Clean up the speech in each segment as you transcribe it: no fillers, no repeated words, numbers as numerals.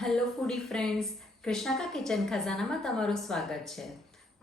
Hello ફૂડી friends, કૃષ્ણાકા kitchen ખજાનામાં તમારું સ્વાગત છે.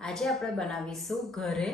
આજે આપણે બનાવીશું ઘરે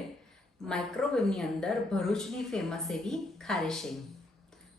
માઇક્રોવેવની અંદર ભરૂચની ફેમસ એવી ખારી શીંગ.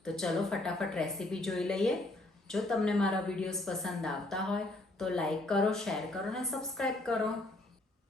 તો ચલો ફટાફટ રેસીપી જોઈ લઈએ. જો તમને મારા વિડીયોઝ પસંદ આવતા હોય તો લાઈક કરો, શેર કરો અને સબસ્ક્રાઈબ કરો.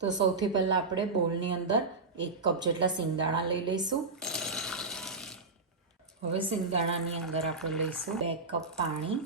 તો સૌથી પહેલાં આપણે બોલની અંદર 1 કપ જેટલા સિંગદાણા લઈ લઈશું. હવે સિંગદાણાની અંદર આપણે લઈશું 2 કપ પાણી.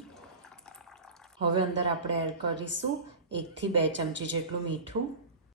હવે અંદર આપણે એડ કરીશું 1 થી 2 ચમચી જેટલું મીઠું.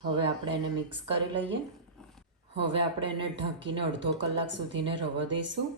હવે આપણે એને મિક્સ કરી લઈએ. હવે આપણે એને ઢાંકીને અડધો કલાક સુધીને રવા દઈશું.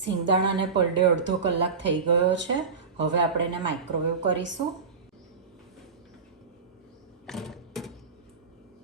સિંગદાણાને પલળે અડધો કલાક થઈ ગયો છે. હવે આપણે એને માઇક્રોવેવ કરીશું.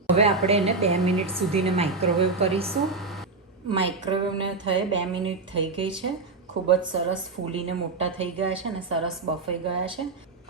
હવે આપણે એને 2 મિનિટ સુધીને માઇક્રોવેવ કરીશું. માઇક્રોવેવને થયે 2 મિનિટ થઈ ગઈ છે. ખૂબ જ સરસ ફૂલીને મોટા થઈ ગયા છે અને સરસ બફાઈ ગયા છે.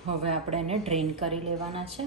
હવે આપણે એને ડ્રેન કરી લેવાના છે.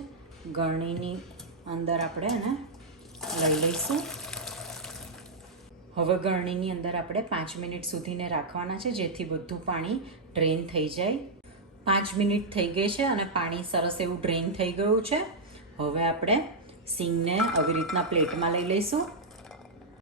ગળણીની અંદર આપણે એને લઈ લઈશું. હવે ગળણીની અંદર આપણે 5 મિનિટ સુધીને રાખવાના છે, જેથી બધું પાણી ડ્રેન થઈ જાય. 5 મિનિટ થઈ ગઈ છે અને પાણી સરસ એવું ડ્રેન થઈ ગયું છે. હવે આપણે સીંગને આવી રીતના પ્લેટમાં લઈ લઈશું.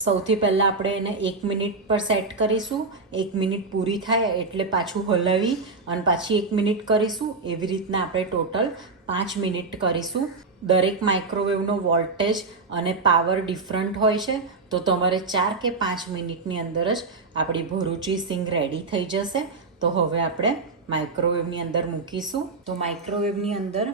સૌથી પહેલાં આપણે એને 1 મિનિટ પર સેટ કરીશું. 1 મિનિટ પૂરી થાય એટલે પાછું હલાવી અને પાછી 1 મિનિટ કરીશું. એવી રીતના આપણે ટોટલ 5 મિનિટ કરીશું. દરેક માઇક્રોવેવનો વોલ્ટેજ અને પાવર ડિફરન્ટ હોય છે, તો તમારે 4 કે 5 મિનિટની અંદર જ આપણી ભરૂચી સીંગ રેડી થઈ જશે. તો હવે આપણે માઇક્રોવેવની અંદર મૂકીશું. તો માઇક્રોવેવની અંદર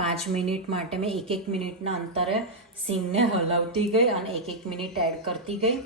5 મિનિટ માટે મેં 1 મિનિટના અંતરે સીંગને હલાવતી ગઈ અને 1 મિનિટ એડ કરતી ગઈ.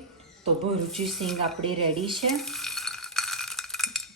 તો ભરૂચી સીંગ આપણી રેડી છે.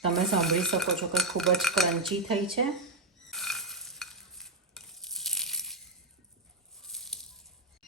તમે સાંભળી શકો છો કે ખૂબ જ ક્રન્ચી થઈ છે.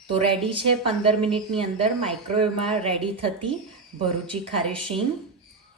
તો રેડી છે 15 મિનિટની અંદર માઇક્રોવેવમાં રેડી થતી ભરૂચી ખારી શીંગ.